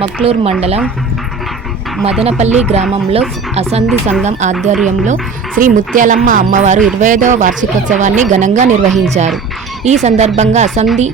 మక్లూరు మండలం మదనపల్లి గ్రామంలో అసంధి సంఘం ఆధ్వర్యంలో శ్రీ ముత్యాలమ్మ అమ్మవారు 25వ వార్షికోత్సవాన్ని ఘనంగా నిర్వహించారు. ఈ సందర్భంగా అసంధి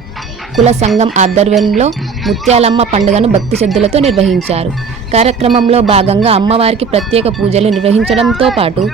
కుల సంఘం ఆధ్వర్యంలో ముత్యాలమ్మ పండుగను భక్తి శ్రద్ధలతో నిర్వహించారు. కార్యక్రమంలో భాగంగా అమ్మవారికి ప్రత్యేక పూజలు నిర్వహించడంతో పాటు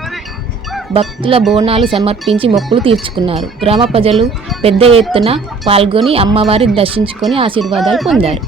భక్తుల బోనాలు సమర్పించి మొక్కులు తీర్చుకున్నారు. గ్రామ ప్రజలు పెద్ద ఎత్తున పాల్గొని అమ్మవారిని దర్శించుకొని ఆశీర్వాదాలు పొందారు.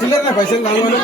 చిల్లర పైసలు 500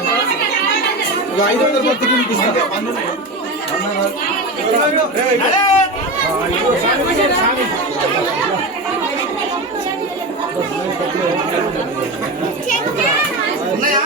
ఉన్నాయా?